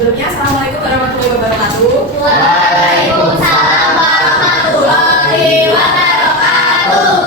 Sebelumnya, Assalamualaikum warahmatullahi wabarakatuh. Waalaikumsalam warahmatullahi wabarakatuh.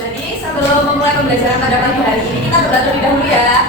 Jadi, sebelum memulai pembelajaran pada pagi hari ini, kita berdoa terlebih dahulu ya.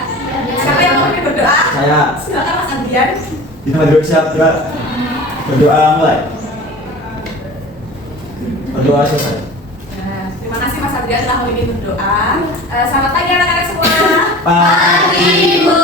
Siapa yang mau memimpin berdoa? Saya. Silakan Mas Andrian. Kita siap berdoa mulai. Berdoa selesai. Nah, terima kasih Mas Andrian telah memimpin berdoa. Selamat pagi anak-anak semua. Pagi. Ibu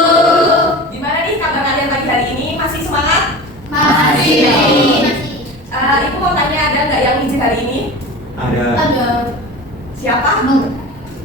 Gimana nih kabar kalian pagi hari ini? Masih semangat? masih Ibu mau tanya, ada nggak yang izin hari ini? Ada. Siapa?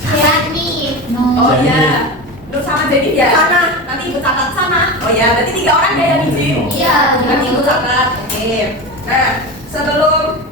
Yani Oh Jadi. iya, Nur sama Jadi ya? Sana, nanti ibu catat sana. Oh ya, berarti 3 orang ya yang izin. Iya. Nanti ibu catat. Oke. Nah, sebelum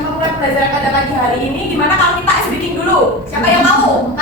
memulai pembelajaran pada pagi hari ini, gimana kalau kita ice breaking dulu? Siapa yang mau?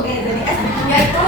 Oke, jadi ice breaking-nya itu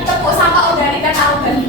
tepuk sampah organik dan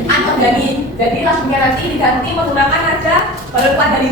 anorganik. Jadi langsungnya nanti diganti menggunakan nada balon kuadrat 5.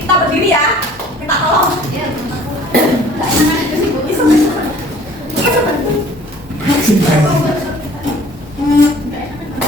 Kita berdiri ya. Minta tolong.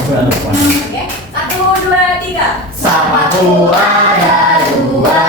Oke, 1, 2, 3. Sapaku ada dua,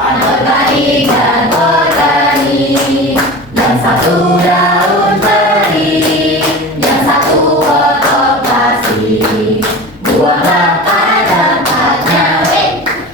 Anorganik dan organik. Yang satu daun peri, yang satu botol plastik. Buanglah pada tempatnya,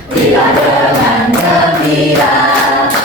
bila dengan gembira.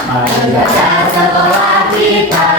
Mari baca sekolah kita,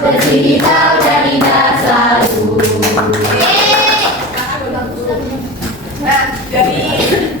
berdigital dan indah selalu. Nah, dari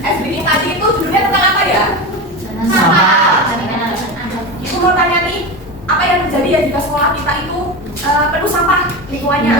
SBK tadi itu judulnya tentang apa ya? Ibu mau tanya nih, apa yang terjadi ya jika sekolah kita itu penuh sampah lingkungannya?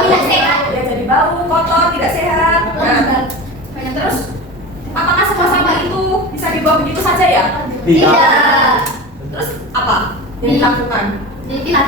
Tidak sehat. Ya jadi bau, kotor, tidak sehat. Nah, terus apakah semua sampah itu bisa dibuang begitu saja ya? Tidak. Terus apa yang dilakukan? Dipilah.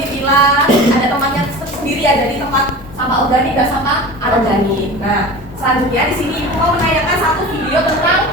Dipilah, ada tempatnya sendiri ya, jadi tempat sampah organik dan sampah anorganik. Nah, selanjutnya di sini ibu mau menayangkan satu video tentang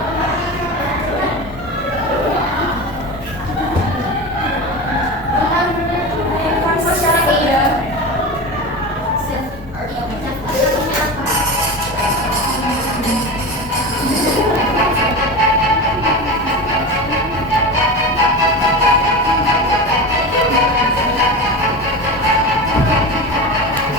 lingkungan sosial media.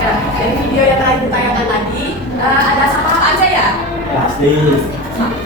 Nah, dari video yang tadi ditayangkan tadi, ada sampah apa aja ya? plastik,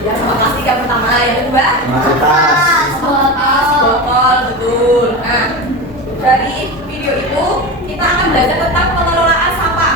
Ya, sampah plastik yang pertama, yang kedua kertas, botol, betul. Nah, dari video itu kita akan belajar tentang pengelolaan sampah.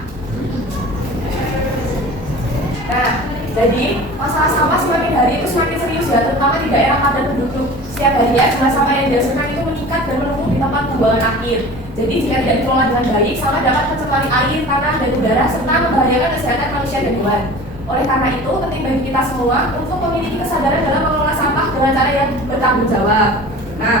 Nah, jadi masalah sampah semakin hari itu semakin serius ya, terutama di daerah padat penduduk. Setiap hari ya, jumlah sampah yang dihasilkan itu meningkat dan menumpuk di tempat pembuangan akhir. Jadi jika tidak dikelola dengan baik, sampah dapat mencemari air, tanah, dan udara serta membahayakan kesehatan manusia dan hewan. Oleh karena itu, penting bagi kita semua untuk memiliki kesadaran dalam mengelola sampah dengan cara yang bertanggung jawab. Nah,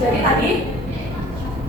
jadi tadi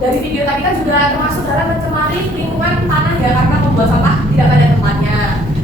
dari video tadi kan juga termasuk dalam mencemari lingkungan tanah ya, karena membuang sampah tidak pada tempatnya.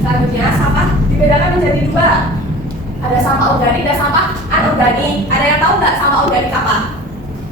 Selanjutnya, sampah dibedakan menjadi 2. Ada sampah organik dan sampah anorganik. Ada yang tahu nggak sampah organik apa?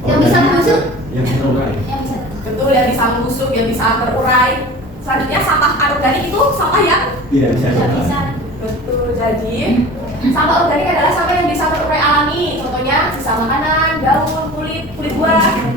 Yang bisa membusuk? yang terurai. Betul, yang bisa membusuk, yang bisa terurai. Selanjutnya sampah anorganik itu sampah yang Tidak bisa. betul. Jadi sampah organik adalah sampah yang bisa terurai alami. Contohnya sisa makanan, daun, kulit buah.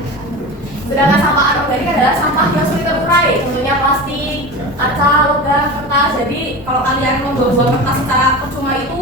Sedangkan sampah anorganik adalah sampah yang sulit terurai. Contohnya plastik, kaca, logam, kertas. Jadi kalau kalian membuang kertas secara percuma itu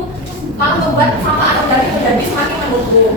malah membuat sampah anorganik menjadi semakin menumpuk.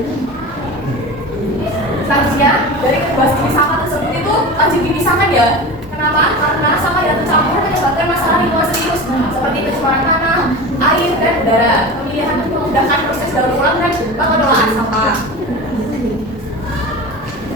Selanjutnya, dari kedua jenis sampah tersebut itu wajib dipisahkan ya. Kenapa? Karena sampah yang tercampur menyebabkan masalah lingkungan serius seperti pencemaran tanah, air, dan udara. Pemilihan untuk memudahkan proses daur ulang dan pengelolaan sampah.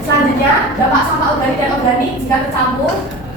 Selanjutnya, dampak sampah organik dan organik jika tercampur.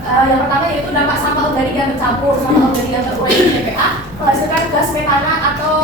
Yang pertama yaitu dampak sampah organik yang tercampur sampah organik yang terurai di TPA menghasilkan gas metana atau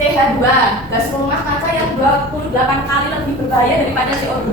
CH2, gas rumah kaca yang 28 kali lebih berbahaya daripada CO2.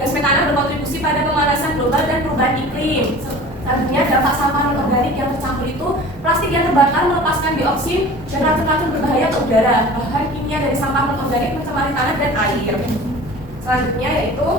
Gas metana berkontribusi pada pemanasan global dan perubahan iklim. Selanjutnya, dampak sampah non-organik yang tercampur itu plastik yang terbakar melepaskan dioksin dan racun-racun berbahaya ke udara. Bahan kimia dari sampah non-organik mencemari tanah dan air. Selanjutnya yaitu,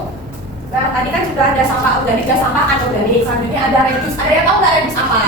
nah tadi kan sudah ada sampah organik dan sampah anorganik. Selanjutnya ada reduce. Ada yang tahu nggak reduce apa?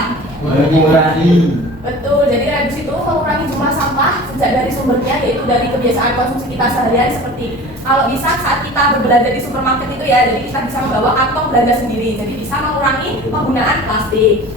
Mengurangi. Betul, jadi reduce itu mengurangi jumlah sampah sejak dari sumbernya, yaitu dari kebiasaan konsumsi kita sehari-hari. Seperti kalau bisa saat kita berbelanja di supermarket itu ya, jadi kita bisa membawa kantong belanja sendiri, jadi bisa mengurangi penggunaan plastik.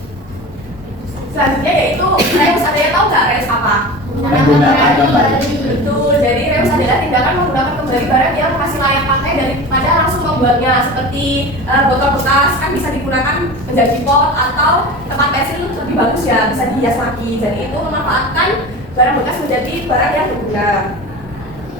Selanjutnya yaitu reuse. Ada yang tahu nggak reuse apa? Menggunakan kembali. Betul, jadi reuse adalah tindakan menggunakan kembali barang yang masih layak pakai daripada langsung membuangnya. Seperti botol bekas kan bisa digunakan menjadi pot, atau tempat pensil lebih bagus ya, bisa dihias lagi. Jadi itu memanfaatkan barang bekas menjadi barang yang berguna.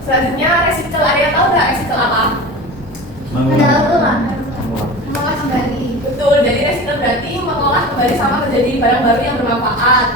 Selanjutnya recycle. Ada yang tahu nggak recycle apa? Mengolah kembali. Betul, jadi recycle berarti mengolah kembali sampah menjadi barang baru yang bermanfaat.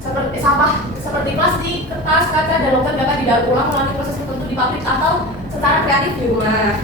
Seperti sampah seperti plastik, kertas, kaca, dan logam dapat didaur ulang melalui proses tertentu di pabrik atau secara kreatif di rumah.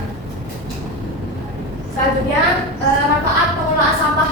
Selanjutnya, manfaat pengelolaan sampah.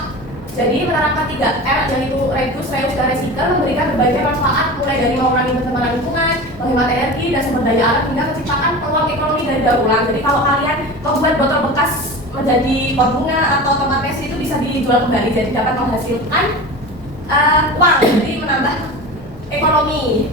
Jadi menerapkan 3R, yaitu reduce, reuse, dan recycle, memberikan berbagai manfaat mulai dari mengurangi pencemaran lingkungan, menghemat energi dan sumber daya alam hingga menciptakan peluang ekonomi dari daur ulang. Jadi kalau kalian membuat botol bekas menjadi pot bunga atau tempat pensil itu bisa dijual kembali, jadi dapat menghasilkan uang, jadi menambah ekonomi.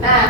Nah,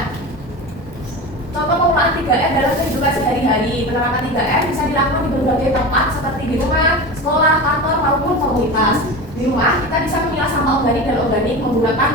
contoh penggunaan 3R dalam kehidupan sehari-hari. Penerapan 3R bisa dilakukan di berbagai tempat seperti di rumah, sekolah, kantor, maupun komunitas. Di rumah, kita bisa memilah sampah organik dan organik menggunakan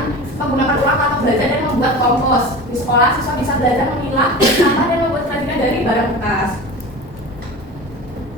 ulang atau belajar dan membuat kompos. Di sekolah, siswa bisa belajar memilah sampah dan membuat kerajinan dari barang bekas.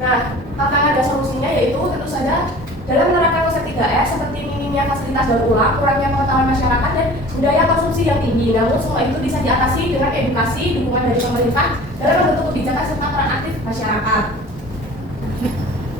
Nah, tantangan dan solusinya yaitu tentu saja dalam menerapkan konsep 3R seperti minimnya fasilitas daur ulang, kurangnya pengetahuan masyarakat, dan budaya konsumsi yang tinggi. Namun semua itu bisa diatasi dengan edukasi, dukungan dari pemerintah dalam membentuk kebijakan serta peran aktif masyarakat.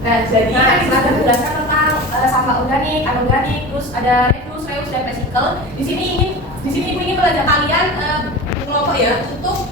Nah, jadi tadi sudah menjelaskan tentang sampah organik, anorganik, terus ada reduce, reuse, dan recycle. Di sini ibu ingin mengajak kalian kelompok ya untuk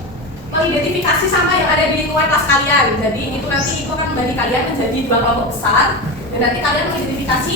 mengidentifikasi sampah yang ada di lingkungan kelas kalian. Jadi itu nanti ibu akan membagi kalian menjadi 2 kelompok besar. Dan nanti kalian mengidentifikasi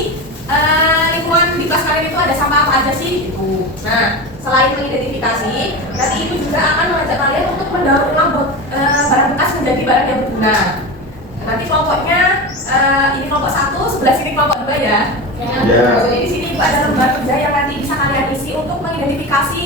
lingkungan di kelas kalian itu ada sampah apa aja sih gitu. Nah, selain mengidentifikasi, nanti ibu juga akan mengajak kalian untuk mendaur ulang barang bekas menjadi barang yang berguna. Nah, nanti kelompoknya ini kelompok 1, sebelah sini kelompok 2 ya. Ya. Jadi di sini ibu ada lembar kerja yang nanti bisa kalian isi untuk mengidentifikasi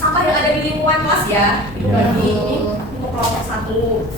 sampah yang ada di lingkungan kelas ya. Ibu bagi ini untuk kelompok 1.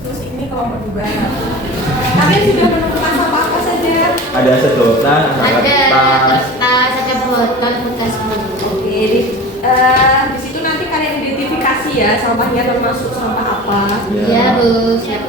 Terus ini kelompok 2. Kalian sudah menemukan sampah apa saja? Ada sedotan, ada Ada kertas. kertas, ada botol bekas buku. Oke, di situ nanti kalian identifikasi ya sampahnya termasuk sampah apa. Iya, Bu. Siap.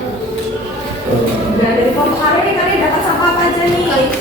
Nah, dari kelompok kalian dapat sampah apa aja nih?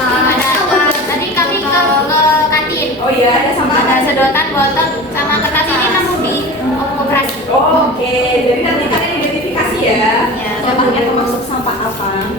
Tadi kami ke kantin. Oh iya, ada sampah apa Ada aja? sedotan, botol, sama kertas ini nemu di koperasi. Oh, oke, jadi nanti kalian identifikasi ya. Iya. Sampahnya termasuk sampah apa?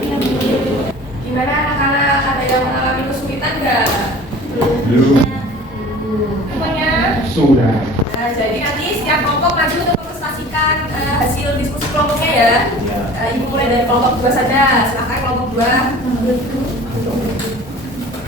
Gimana anak-anak, ada yang mengalami kesulitan nggak? Belum. Semuanya? Sudah. Nah, jadi nanti setiap kelompok maju untuk mempresentasikan hasil diskusi kelompoknya ya. Ibu mulai dari kelompok 2 saja. Silakan kelompok 2.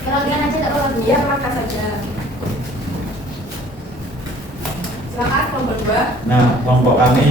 Kalau kalian aja tak kalau Iya, maka saja. Silakan kelompok 2. Nah, kelompok kami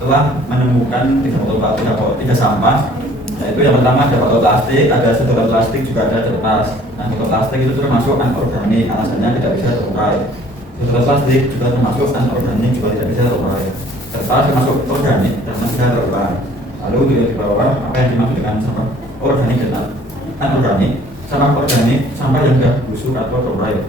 telah menemukan 3 sampah. Yaitu yang pertama ada botol plastik, ada sedotan plastik, juga ada kertas. Nah, botol plastik itu termasuk anorganik, alasannya tidak bisa terurai. Sedotan plastik juga termasuk anorganik, juga tidak bisa terurai. Kertas termasuk organik dan bisa terurai. Lalu di bawah apa yang dimaksud dengan sampah organik dan anorganik? Sampah organik, sampah yang tidak busuk atau terurai.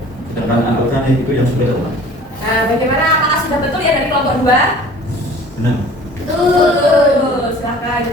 Sedangkan anorganik itu yang sudah terurai. Nah, bagaimana? Apakah sudah betul ya dari kelompok 2? Benar. Betul. Silakan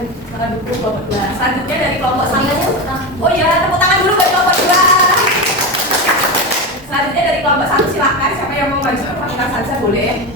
dukung kelompok 2. Selanjutnya dari kelompok 1. Oh iya, tepuk tangan dulu buat kelompok 2. Selanjutnya dari kelompok 1 silakan, siapa yang mau maju lakukan saja boleh.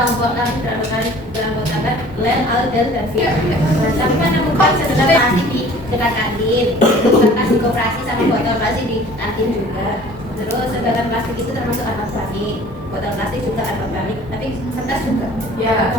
kelompok tadi beranggotakan Len, Al, Del, dan Fit. Kami menemukan sedotan plastik di dekat kantin, bekas di koperasi sama botol plastik di kantin juga. Terus sedotan plastik itu termasuk anorganik, botol plastik juga anorganik, tapi kertas juga. Ya,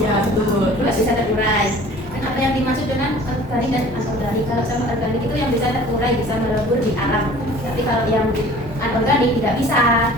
ya betul. Terus bisa terurai. Dan apa yang dimaksud dengan organik dan anorganik? Kalau sama organik itu yang bisa terurai, bisa melebur di alam. Tapi kalau yang anorganik tidak bisa.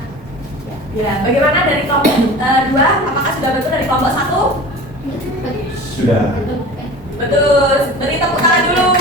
Ya, bagaimana dari kelompok 2? Apakah sudah betul dari kelompok 1? Sudah. Betul. Beri tepuk tangan dulu.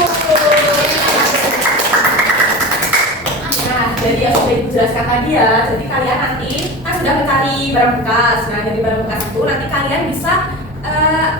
Nah, jadi yang sudah dijelaskan tadi ya, jadi kalian nanti kan sudah mencari barang bekas. Nah, dari barang bekas itu nanti kalian bisa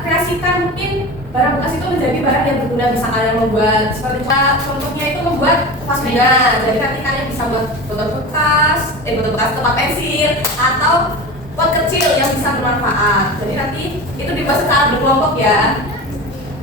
kreasikan mungkin barang bekas itu menjadi barang yang berguna. Bisa kalian membuat seperti contohnya itu membuat vas benda. Jadi nanti kalian bisa buat botol bekas, tempat pensil atau pot kecil yang bisa bermanfaat. Jadi nanti itu dibuat secara berkelompok ya.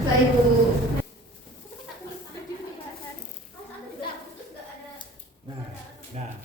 Ibu. Nah.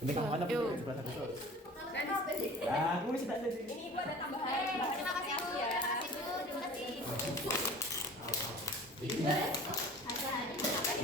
Ini kamu mana? Aku sudah ada di Ini ibu ada tambahan. Terima kasih Bu. Ya. Terima kasih Bu. Ini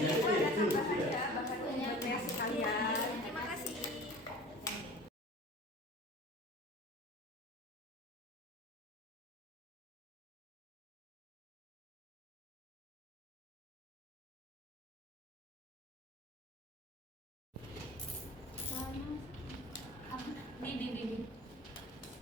ibu ada tambahan ya, bahan buat kreasi kalian. Terima kasih. Di.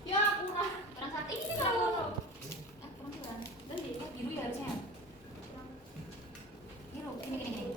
Ya, kurang satu ini nih kalau. Kurang dua. Dan biru ya harusnya. Biru, ini.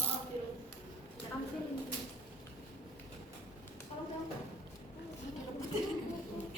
Oh, biru. Ambil ini. Tolong dong.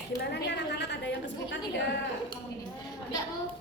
Gimana nih anak-anak, ada yang kesulitan tidak? Enggak, Bu.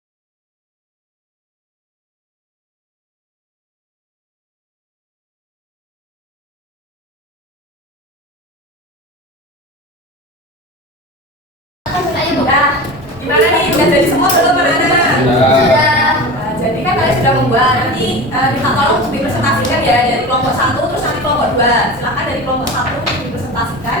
Nah, gimana nih? Udah jadi semua belum anak-anak? Sudah. Nah, jadi kan kalian sudah membuat, nanti minta tolong untuk dipresentasikan ya dari kelompok 1 terus nanti kelompok 2. Silakan dari kelompok 1 untuk dipresentasikan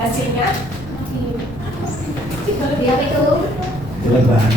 hasilnya. Biar itu. lebaran.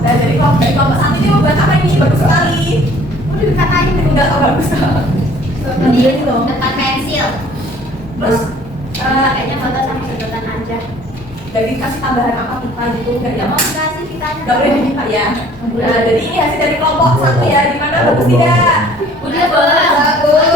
Nah, dari kelompok 1 ini membuat apa ini? Bagus sekali. Udah dikatain enggak bagus. Ini depan pensil. Terus Kayaknya foto sama sedotan aja. dari kasih tambahan apa kita gitu enggak ya? Mau kasih ditanya. Enggak boleh diminta ya. Nah, jadi ini hasil dari kelompok 1 ya. Gimana, bagus tidak? Udah bagus.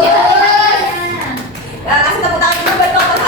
Nah, kasih tepuk tangan dulu buat kelompok 1.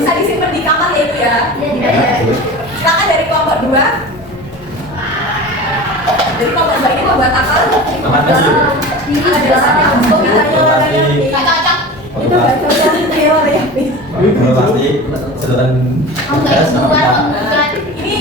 Bisa disimpan di kamar ya itu ya. Silakan dari kelompok 2. Dari kelompok 2 ini membuat apa? Selamat kasih. Ini ada dasarnya untuk ditanya orang yang Nggak cocok. itu nggak cocok teori ya. Kalau pasti sedotan Enggak bekas sama bukan. kita. Ini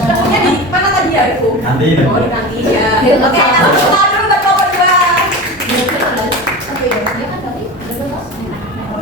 ketemunya di mana tadi ya itu? Nanti Oh, di nanti ya. Oke, kita buka dulu buat kelompok 2.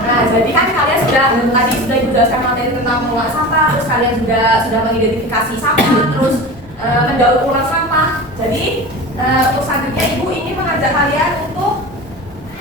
Nah, jadi kan kalian sudah tadi sudah dijelaskan materi tentang mengolah sampah, terus kalian sudah mengidentifikasi sampah, terus mendaur ulang sampah. Jadi untuk selanjutnya ibu ingin mengajak kalian untuk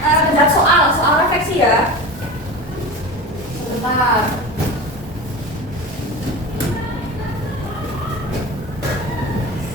menjawab soal refleksi ya. Sebentar.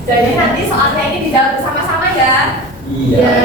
Jadi nanti soalnya ini dijawab bersama-sama ya. Iya.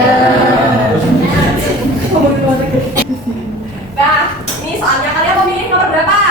Nah, ini soalnya kalian mau pilih nomor berapa?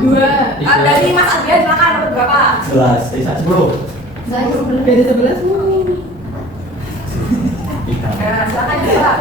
2. Dari Mas Adrian silakan nomor berapa? 11, 10. Beda 11. Nah, silakan jawab.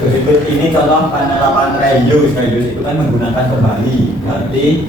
Berikut ini contoh penerapan reuse. Reuse itu kan menggunakan kembali. Berarti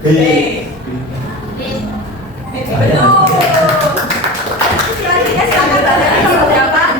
B. Betul. Silakan Mbak nomor berapa?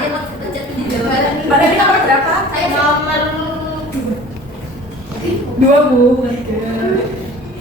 Mbak Devi nomor berapa? Saya nomor 2 Bu.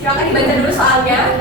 Silakan dibaca dulu soalnya.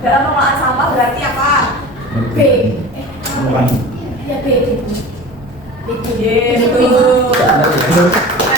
Dalam pengelolaan sampah berarti apa? B. Bukan. Ya B. Betul. Nah,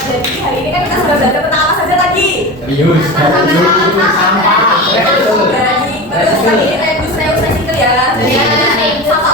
jadi hari ini kan kita sudah belajar tentang apa saja tadi? Reuse. Sampah. Terus kali ini reduce, reuse, recycle ya. Jadi sampah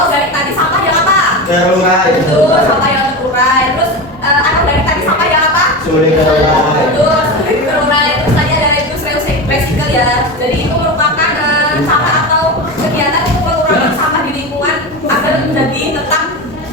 terurai. Betul, sampah yang terurai. Terus anak dari tadi sampah yang apa? Sulit terurai. Betul, sulit terurai. Terus tadi ada reduce recycle ya. Jadi itu merupakan sampah atau kegiatan untuk mengurangi sampah di lingkungan agar menjadi tetap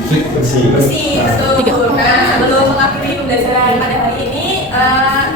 Bersih. bersih. Betul. Nah, sebelum mengakhiri pembelajaran pada hari ini,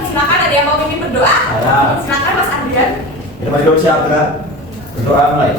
silakan ada yang mau pimpin berdoa. Ada. Silakan Mas Adrian. Kita mari dong siapa? Berdoa mulai.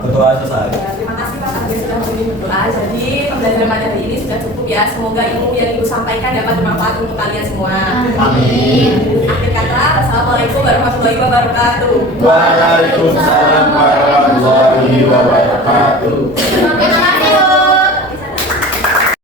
Berdoa selesai. Ya, terima kasih Mas Adrian sudah memilih berdoa. Jadi pembelajaran pada hari ini sudah cukup ya. Semoga ilmu yang Ibu sampaikan dapat bermanfaat untuk kalian semua. Amin. Akhir kata, Assalamualaikum warahmatullahi wabarakatuh. Waalaikumsalam warahmatullahi wabarakatuh.